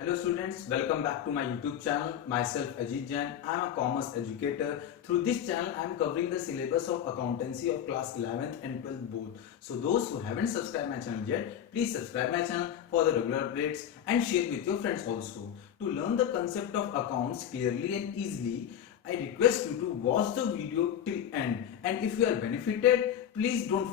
Hello students, welcome back to my YouTube channel. Myself Ajit Jain. I am a commerce educator. Through this channel, I am covering the syllabus of accountancy of class 11th and 12th both. So those who haven't subscribed my channel yet, please subscribe my channel for the regular updates and share with your friends also. To learn the concept of accounts clearly and easily, I request you to watch the video till end. And if you are benefited, please don't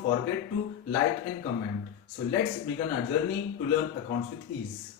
forget to like and comment. So let's begin our journey to learn accounts with ease.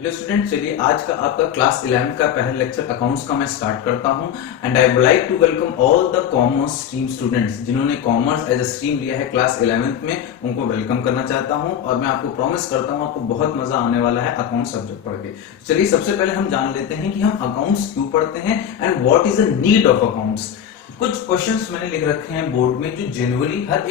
Hello student, चलिए आज का आपका class 11 का पहला lecture accounts का मैं start करता हूं and I would like to welcome all the commerce stream students जिन्होंने कॉमर्स एज अ स्ट्रीम लिया है क्लास 11th में, उनको वेलकम करना चाहता हूं और मैं आपको प्रॉमिस करता हूं आपको बहुत मजा आने वाला है अकाउंट सब्जेक्ट पढ़ के। चलिए सबसे पहले हम जान लेते हैं कि हम अकाउंट्स क्यों पढ़ते हैं and what is the need of accounts. कुछ क्वेश्चंस मैंने लिख रखे हैं बोर्ड में जो जनरली हर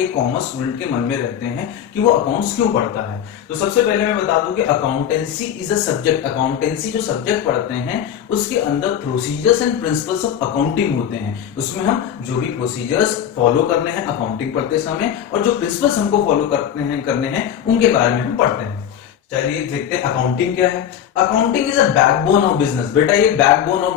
एक कॉमर्स स्टूडेंट के मन में रहते हैं कि वो अकाउंट्स क्यों पढ़ता है। तो सबसे पहले मैं बता दूं कि accountancy is a subject. Accountancy जो सब्जेक्ट पढ़ते हैं उसके अंदर procedures and principles of accounting होते हैं। उसमें हम जो भी प्रोसीजर्स फॉलो करने हैं अकाउंटिंग पढ़ते समय और जो प्रिंसिपल्स हमको फॉलो करने हैं उनके बारे में हम पढ़ते हैं। चलिए देखते हैं अकाउंटिंग क्या है। Accounting is a backbone of business. बेटा ये बैकबोन ऑफ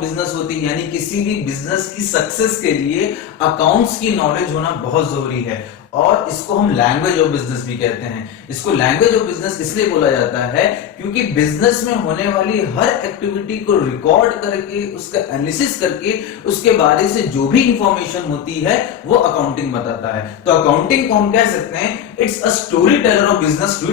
बिजनेस होती है, यानी किसी भी बिजनेस की सक्सेस के लिए अकाउंट्स की नॉलेज होना बहुत जरूरी है और इसको हम लैंग्वेज ऑफ बिजनेस भी कहते हैं। इसको लैंग्वेज ऑफ बिजनेस इसलिए बोला जाता है क्योंकि बिजनेस में होने वाली हर एक्टिविटी को रिकॉर्ड करके उसका एनालिसिस करके उसके बारे से जो भी इंफॉर्मेशन होती है वो अकाउंटिंग बताता है। तो अकाउंटिंग को हम कह सकते हैं it's a storyteller of business to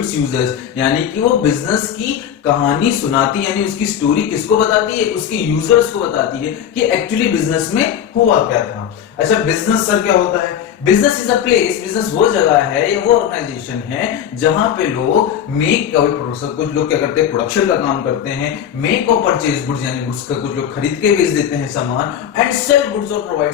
its users, यानी कि वो बिजनेस की कहानी सुनाती, यानी उसकी स्टोरी किसको बताती है, उसके यूजर्स को बताती है कि एक्चुअली बिजनेस में हुआ क्या था। अच्छा, बिजनेस सर क्या होता है? Business is a place, business वो जगह है या वो ऑर्गेनाइजेशन है जहां पे लोग मेक और कुछ लोग क्या करते हैं प्रोडक्शन का काम करते हैं, मेक और परचेज गुड्स यानी गुड्स का कुछ लोग खरीद के बेच देते हैं सामान, एंड सेल गुड्स और प्रोवाइड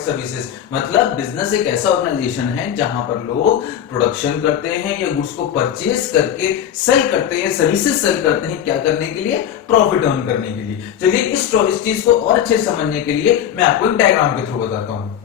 सर्विसेज। मतलब बिजनेस एक ऐसा ऑर्गेनाइजेशन है जहां पर लोग प्रोडक्शन करते हैं या गुड्स को परचेज करके सेल करते हैं, सर्विसेज सेल करते हैं, क्या करने के लिए? प्रॉफिट अर्न करने के लिए। चलिए इस चीज को और अच्छे समझने के लिए मैं आपको एक डायग्राम के थ्रू बताता हूं।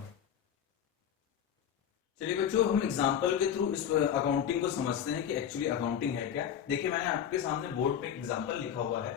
चलिए बच्चों, हम एग्जांपल के थ्रू इस अकाउंटिंग को समझते हैं कि एक्चुअली अकाउंटिंग है क्या। देखिए मैंने आपके सामने बोर्ड पे एक एग्जांपल लिखा हुआ है।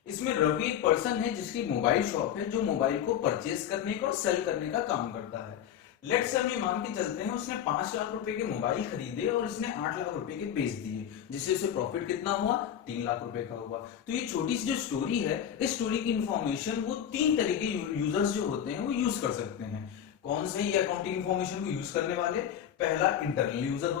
इसमें रवि एक पर्सन है जिसकी मोबाइल शॉप है जो मोबाइल को परचेज करने का और सेल करने का काम करता है। लेट्स से हम मान के चलते हैं उसने 5 लाख रुपए के मोबाइल खरीदे और इसने 8 लाख रुपए के बेच दिए, जिससे उसे प्रॉफिट कितना हुआ? 3 लाख रुपए का हुआ। तो ये छोटी सी जो स्टोरी है, इस स्टोरी की इंफॉर्मेशन वो 3 तरह के यूजर्स जो होते हैं वो यूज कर सकते हैं। कौन से ये अकाउंटिंग इंफॉर्मेशन को यूज करने वाले? पहला इंटरनल यूजर हो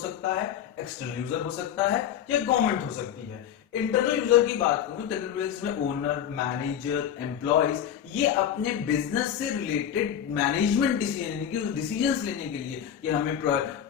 सकता है, एक्सटर्नल यूजर हो सकता है या गवर्नमेंट हो सकती है। इंटरनल यूजर की बात करूं, इंटरनल यूजर्स में ओनर, मैनेजर, एम्प्लॉइज, ये अपने बिजनेस से रिलेटेड मैनेजमेंट डिसीजंस लेने के लिए कि हमें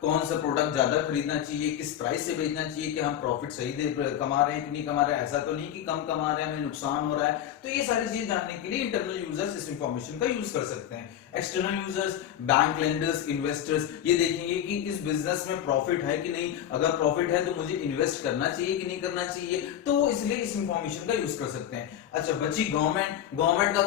कौन सा प्रोडक्ट ज्यादा खरीदना चाहिए, किस प्राइस से बेचना चाहिए, कि हम प्रॉफिट सही कमा रहे हैं कि नहीं कमा रहे हैं, ऐसा तो नहीं कि कम कमा रहे हैं हमें नुकसान हो रहा है। तो ये सारी चीजें जानने के लिए इंटरनल यूजर्स इस इंफॉर्मेशन का यूज कर सकते हैं। External users, bank lenders, investors, ये देखेंगे कि इस बिजनेस में प्रॉफिट है कि नहीं, अगर प्रॉफिट है तो मुझे इन्वेस्ट करना चाहिए कि नहीं करना चाहिए, तो इसलिए इस इंफॉर्मेशन का यूज कर सकते हैं। अच्छा बची गवर्नमेंट। गवर्नमेंट का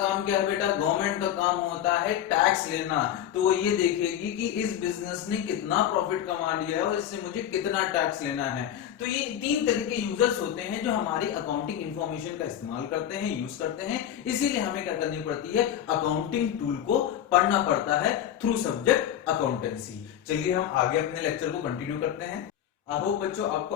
काम क्या है बेटा? गवर्नमेंट का काम होता है टैक्स लेना। तो वो ये देखेगी कि इस बिजनेस ने कितना प्रॉफिट कमा लिया है और इससे मुझे कितना टैक्स लेना है। तो ये 3 तरह के यूजर्स होते हैं जो हमारी अकाउंटिंग इंफॉर्मेशन का इस्तेमाल करते हैं, यूज करते हैं। इसीलिए हमें क्या करनी पड़ती है? अकाउंटिंग टूल को पढ़ना पड़ता है थ्रू सब्जेक्ट अकाउंटेंसी। चलिए हम आगे अपने लेक्चर को कंटिन्यू करते हैं। आई होप बच्चों आपको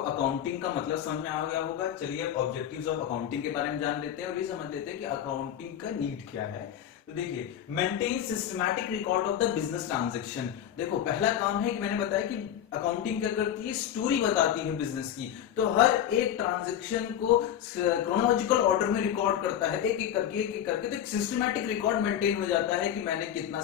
अकाउंटिंग का मतलब समझ में आ गया होगा। चलिए अब ऑब्जेक्टिव्स ऑफ अकाउंटिंग के बारे में जान लेते हैं और ये समझ लेते हैं कि अकाउंटिंग का नीड क्या है। तो देखिए, maintain systematic record of the business transaction. देखो पहला काम है कि मैंने बताया कि अकाउंटिंग क्या करती है? स्टोरी बताती है बिजनेस की। तो हर एक ट्रांजैक्शन को क्रोनोलॉजिकल ऑर्डर में रिकॉर्ड करता है, एक एक करके। तो एक सिस्टमैटिक रिकॉर्ड मेंटेन हो जाता है कि मैंने कितना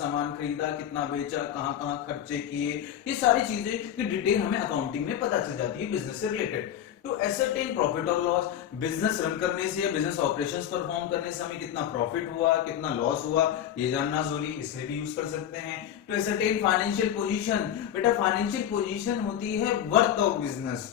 सामान खरीदा, कितना बेचा, कहां कहां खर्चे किए, ये सारी चीजें की डिटेल हमें अकाउंटिंग में पता चल जाती है बिजनेस से रिलेटेड। टू एसरटेन प्रॉफिट और लॉस, बिजनेस रन करने से या बिजनेस ऑपरेशंस परफॉर्म करने से हमें कितना प्रॉफिट हुआ, कितना लॉस हुआ, ये जानना जरूरी, इसलिए भी यूज कर सकते हैं। टू एसरटेन फाइनेंशियल पोजीशन, बेटा फाइनेंशियल पोजीशन होती है वर्थ ऑफ बिजनेस।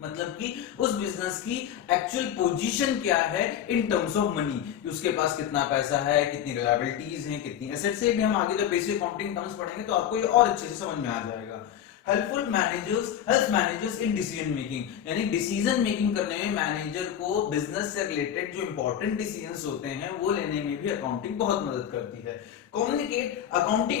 मतलब कि उस बिजनेस की एक्चुअल पोजीशन क्या है इन टर्म्स ऑफ मनी, उसके पास कितना पैसा है, कितनी रिलायबिलिटीज हैं, कितनी एसेट्स है। भी हम आगे जब बेसिक अकाउंटिंग टर्म्स पढ़ेंगे तो आपको ये और अच्छे से समझ में आ जाएगा। Helpful managers help managers in decision making, यानी डिसीजन मेकिंग करने में मैनेजर को बिजनेस से रिलेटेड जो इंपॉर्टेंट डिसीजंस होते हैं वो लेने में भी अकाउंटिंग बहुत मदद करती है। Communicate accounting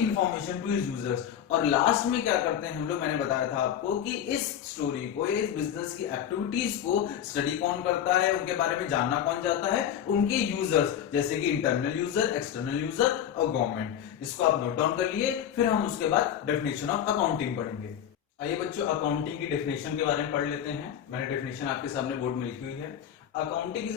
information to his users, और लास्ट में क्या करते हैं हम लोग, मैंने बताया था आपको कि इस स्टोरी को, इस बिजनेस की एक्टिविटीज को स्टडी कौन करता है, उनके बारे में जानना कौन चाहता है, उनके यूजर्स, जैसे कि इंटरनल यूजर, एक्सटर्नल यूजर और गवर्नमेंट। इसको आप नोट डाउन कर लिए, फिर हम उसके बाद डेफिनेशन ऑफ अकाउंटिंग पढ़ेंगे। आइए बच्चों अकाउंटिंग की डेफिनेशन के बारे में पढ़ लेते हैं। मैंने डेफिनेशन आपके सामने बोर्ड में लिखी हुई है। Accounting is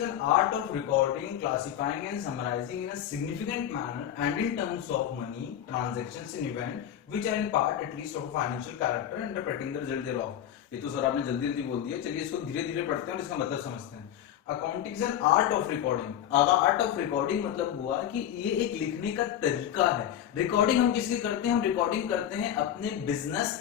an art of recording, classifying and summarizing in a significant manner and in terms of money, transactions and event which are in part at least of a financial character, interpreting the result thereof। ये तो sir आपने जल्दी जल्दी बोल दिया, चलिए इसको धीरे धीरे पढ़ते हैं और इसका मतलब समझते हैं। Accounting is an art of recording. Art of recording मतलब हुआ कि ये एक लिखने का तरीका है। रिकॉर्डिंग हम किसकी करते हैं, हम रिकॉर्डिंग करते हैं अपने बिजनेस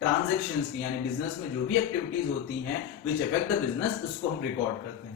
ट्रांजैक्शंस की, यानी बिजनेस में जो भी एक्टिविटीज होती हैं विच अफेक्ट द बिजनेस, उसको हम रिकॉर्ड करते हैं।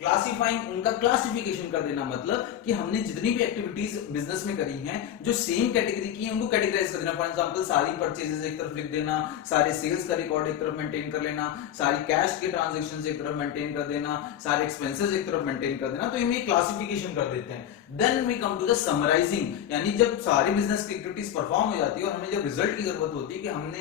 क्लासिफाइंग, उनका क्लासिफिकेशन कर देना, मतलब कि हमने जितनी भी एक्टिविटीज बिजनेस में करी हैं जो सेम कैटेगरी की हैं उनको कैटेगराइज कर देना। फॉर एग्जांपल सारी परचेजेस एक तरफ लिख देना, सारे सेल्स का रिकॉर्ड एक तरफ मेंटेन कर लेना, सारी कैश के ट्रांजैक्शंस एक तरफ मेंटेन कर देना, सारे एक्सपेंसेस एक तरफ मेंटेन कर देना, तो ये क्लासिफिकेशन कर देते हैं। Then we come to the summarising, यानी जब सारी बिजनेस की एक्टिविटीज परफॉर्म हो जाती है और हमें जब रिजल्ट की जरूरत होती है कि हमने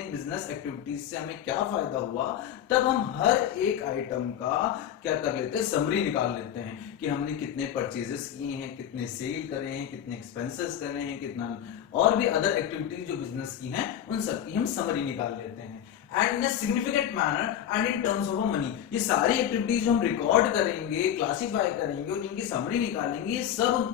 बिजनेस एक्टिविटीज से हमें क्या फायदा हुआ, तब हम हर एक आइटम का क्या कर लेते हैं, समरी निकाल लेते हैं कि हमने कितने परचेजेस किए हैं, कितने सेल करे हैं, कितने एक्सपेंसेस करे हैं, कितना और भी अदर एक्टिविटीज जो बिजनेस की हैं उन सब की हम समरी निकाल लेते हैं। And in a significant manner and in terms of money, ये सारी एक्टिविटीज जो हम रिकॉर्ड करेंगे, क्लासिफाई करेंगे और जिनकी समरी निकालेंगे, ये सब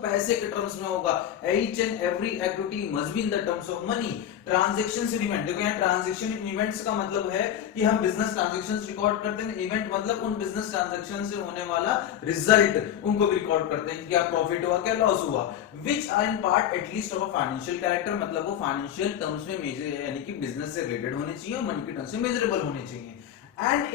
पैसे के टर्म्स में होगा। Each and every activity must be in the terms of money. Transactions and event, देखो यहाँ ट्रांजैक्शन इवेंट्स का मतलब है कि हम बिजनेस ट्रांजैक्शंस रिकॉर्ड करते हैं, इवेंट मतलब उन बिजनेस ट्रांजैक्शन से होने वाला रिजल्ट, उनको भी रिकॉर्ड करते हैं कि क्या प्रॉफिट हुआ, क्या लॉस हुआ। Which are in part at least of a financial character, मतलब वो फाइनेंशियल टर्म्स में मेजर, यानी कि बिजनेस से रिलेटेड होने चाहिए और मनी के टर्म्स में मेजरेबल होने चाहिए। And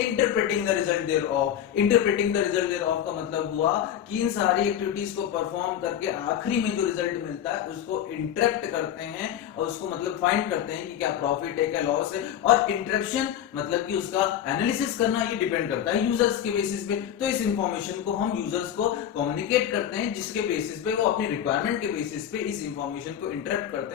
interpreting the result thereof, interpreting the result thereof का मतलब हुआ कि इन सारी एक्टिविटीज को परफॉर्म करके आखिरी में जो रिजल्ट मिलता है उसको इंटरप्ट करते हैं और उसको मतलब फाइंड करते हैं कि क्या प्रॉफिट है, क्या लॉस है। और इंटरप्शन मतलब कि उसका एनालिसिस करना, ये डिपेंड करता है यूजर्स के बेसिस पे। तो इस इंफॉर्मेशन को हम यूजर्स को कम्युनिकेट करते हैं, जिसके बेसिस पे वो अपनी रिक्वायरमेंट के बेसिस पे इस इंफॉर्मेशन को इंटरप्ट करते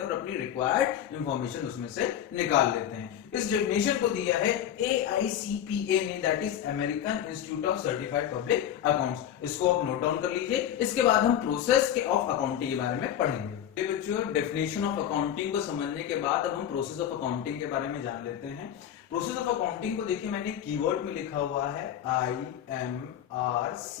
हैं और अपनी रिक्वायर्ड इंफॉर्मेशन उसमें से निकाल लेते हैं। इस डेफिनेशन को दिया है AICPA ने, that is American institute of certified public accounts. इसको आप नोट डाउन कर लीजिए। इसके बाद हम प्रोसेस के ऑफ अकाउंटिंग के बारे में पढ़ेंगे। बच्चों डेफिनेशन ऑफ अकाउंटिंग को समझने के बाद अब हम प्रोसेस ऑफ अकाउंटिंग के बारे में जान लेते हैं। प्रोसेस ऑफ अकाउंटिंग को देखिए, मैंने कीवर्ड में लिखा हुआ है IMRCSAC।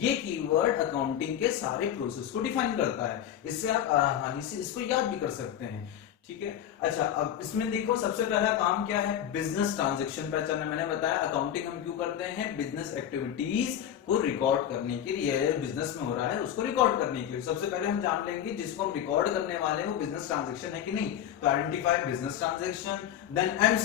ये कीवर्ड अकाउंटिंग के सारे प्रोसेस को डिफाइन करता है। इससे आप आसानी से इसको याद भी कर सकते हैं, ठीक है। अच्छा, अब इसमें देखो सबसे पहला काम क्या है, बिजनेस ट्रांजैक्शन पहचानना। मैंने बताया अकाउंटिंग हम क्यों करते हैं, बिजनेस एक्टिविटीज को रिकॉर्ड करने के लिए, बिजनेस में हो रहा है उसको रिकॉर्ड करने के लिए। सबसे पहले हम जान लेंगे जिसको हम रिकॉर्ड करने वाले हैं वो बिजनेस ट्रांजैक्शन है कि नहीं। तो identify business transaction. Then M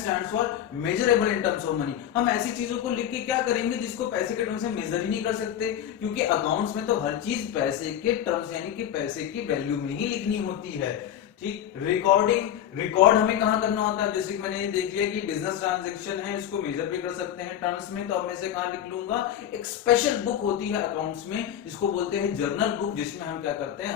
stands for measurable in terms of money. हम ऐसी चीजों को लिख के क्या करेंगे जिसको पैसे के टर्म्स में मेजर ही नहीं कर सकते, क्योंकि अकाउंट्स में तो हर चीज पैसे के टर्म्स यानी कि पैसे की वैल्यू में ही लिखनी होती है, ठीक। रिकॉर्डिंग, रिकॉर्ड हमें कहां करना होता है, जैसे कि मैंने ये देख लिया कि बिजनेस ट्रांजैक्शन है, इसको मेजर भी कर सकते हैं टर्म्स में, तो अब मैं से कहां लिख लूंगा, एक स्पेशल बुक होती है अकाउंट्स में जिसको बोलते हैं जर्नल बुक, जिसमें हम क्या करते हैं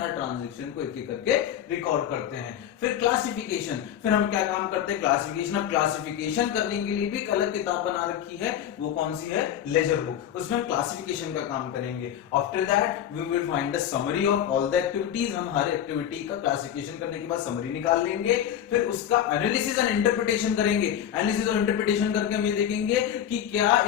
हर ट्रांजैक्शन को एक एक करके रिकॉर्ड करते हैं। फिर क्लासिफिकेशन, फिर हम क्या काम करते हैं, क्लासिफिकेशन। अब क्लासिफिकेशन करने के लिए भी एक अलग किताब बना रखी है, वो कौन सी है, लेजर बुक, उसमें हम क्लासिफिकेशन का काम करेंगे। After that we will find the summary of all the activities. हम हर एक्टिविटी का क्लासिफिकेशन करने के बाद समरी निकाल लेंगे, फिर उसका एनालिसिस एंड इंटरप्रिटेशन करेंगे। एनालिसिस और इंटरप्रिटेशन करके हम ये देखेंगे कि क्या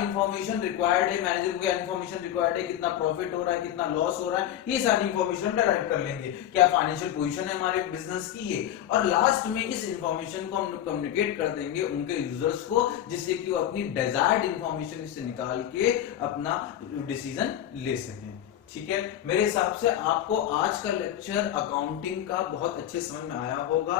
इंफॉर्मेशन रिक्वायर्ड है, मैनेजर को क्या इंफॉर्मेशन रिक्वायर्ड है, कितना प्रॉफिट हो रहा है, कितना लॉस हो रहा है, ये सारी इंफॉर्मेशन डिराइव कर लेंगे। क्या फाइनेंशियल पोजीशन है हमारे बिजनेस की, ये। और लास्ट में इस इंफॉर्मेशन को हम कम्युनिकेट कर देंगे उनके यूजर्स को, जिससे कि वो अपनी डिजायर्ड इंफॉर्मेशन इससे निकाल के अपना डिसीजन ले सकें, ठीक है, मेरे हिसाब से आपको आज का लेक्चर अकाउंटिंग का बहुत अच्छे समझ में आया होगा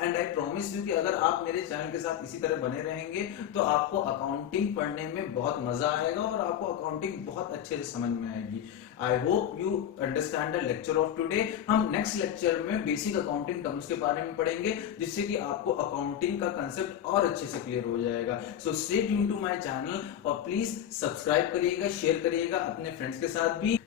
एंड आई प्रॉमिस यू कि अगर आप मेरे चैनल के साथ इसी तरह बने रहेंगे तो आपको अकाउंटिंग पढ़ने में बहुत मजा आएगा और आपको अकाउंटिंग बहुत अच्छे से समझ में आएगी। I hope you understand the lecture of today. हम नेक्स्ट लेक्चर में बेसिक अकाउंटिंग टर्म्स के बारे में पढ़ेंगे जिससे कि आपको अकाउंटिंग का कंसेप्ट और अच्छे से क्लियर हो जाएगा। So stay tune to my channel और प्लीज सब्सक्राइब करिएगा, शेयर करिएगा अपने फ्रेंड्स के साथ भी।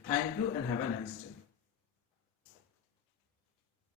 Thank you and have a nice day.